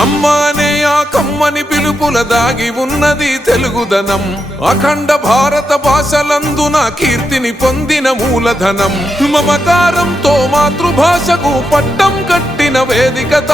అమ్మానే ఆ కమ్మని పిలుపుల దాగి ఉన్నది తెలుగుదనం. అఖండ భారత భాషలందున కీర్తిని పొందిన మూలధనం. మమకారంతో మాతృభాషకు పట్టం కట్టిన వేదికత.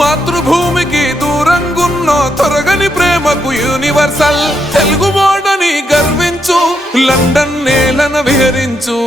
మాతృభూమికి దూరంగున్న తొరగని ప్రేమకు యూనివర్సల్. తెలుగు వాడని గర్వించు, లండన్ నేలన విహరించు.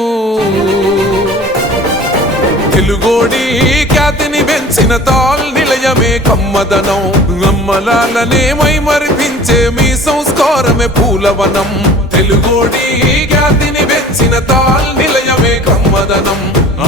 తెలుగోడి ఖ్యాతిని పెంచిన తాల్ నిలయమే కమ్మదనం. అమ్మలాలనే మైమరిపించే మీ సంస్కారమే పూలవనం. తెలుగోడి ఖ్యాతిని పెంచిన తాల్ నిలయమే కమ్మదనం.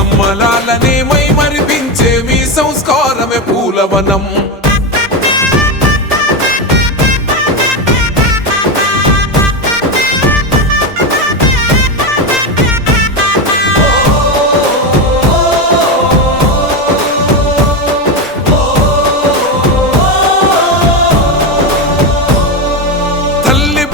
అమ్మలాలనే మైమరిపించే మీ సంస్కారమే పూలవనం.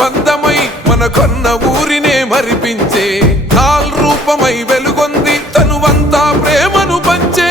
బంధమై మన కొన్న ఊరినే మరిపించే తాల్ రూపమై వెలుగొంది తనువంతా ప్రేమను పంచే.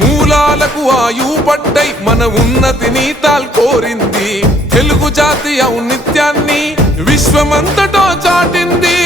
మూలాలకు ఆయువు పడ్డై మన ఉన్నతిని తాల్ కోరింది. తెలుగు జాతి ఔన్నిత్యాన్ని విశ్వమంతటా చాటింది.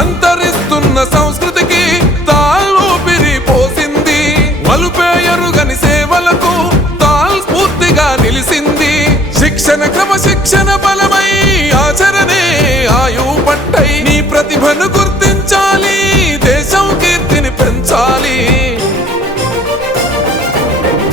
అంతరిస్తున్న సంస్కృతికి తాల్ ఊపిరి పోసింది. మలుపేయరుగని సేవలకు తాల్ స్ఫూర్తిగా నిలిసింది. శిక్షణ క్రమశిక్షణ బలమై ఆచరణే ఆయువు పట్టై. నీ ప్రతిభను గుర్తించాలి, దేశం కీర్తిని పెంచాలి.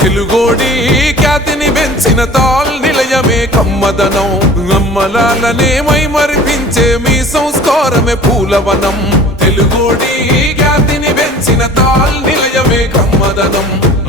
తెలుగోడి ఖ్యాతిని పెంచిన తాల్ నిలయమే కమ్మదనం. అమ్మలాలనే మైమరిపించే మీ సంస్కారమే పూలవనం. తెలుగోడి ఖ్యాతిని పెంచిన తాల్ నిలయమే కమ్మదనం.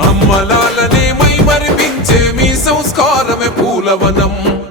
అమ్మలాలనే మైమరిపించే మీ సంస్కారమే పూలవనం.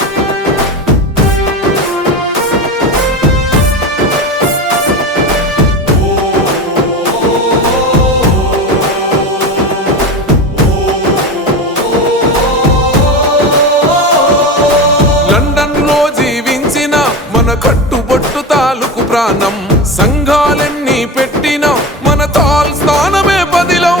మన కట్టుబొట్టు తాలూకు ప్రాణం. సంఘాలెన్ని పెట్టిన మన తాల్ స్థానమే పదిలం.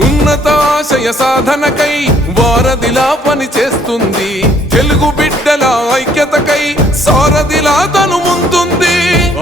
ఉన్నతాశయ సాధనకై వారధిలా పని చేస్తుంది. తెలుగు బిడ్డల ఐక్యతకై సారథిలా తను ముందుంది.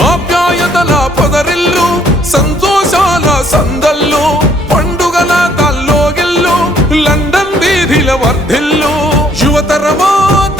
ఆప్యాయతల పొదరిల్లు, సంతోషాల సందల్లు, పండుగల తల్లోగిల్లు, లండన్ వీధిల వర్ధిల్లు. యువతరమా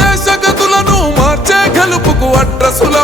దేశగతులను మార్చే గెలుపుకు అడ్రసుల.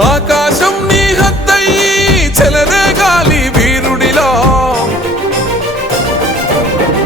ఆకాశం నీ హద్దయ్యి చెలరేగాలి వీరుడిలా.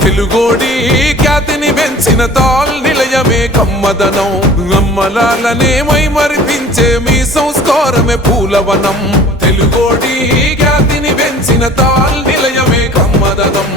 తెలుగోడి ఖ్యాతిని పెంచిన తాల్ నిలయమే కమ్మదనం. అమ్మలాలనే మైమరిపించే మీ సంస్కారమే పూలవనం. తెలుగోడి ఖ్యాతిని పెంచిన తాల్ నిలయమే కమ్మదనం.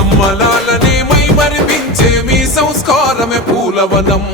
అమ్మలాలనే మైమరిపించే మీ సంస్కారమే పూలవనం.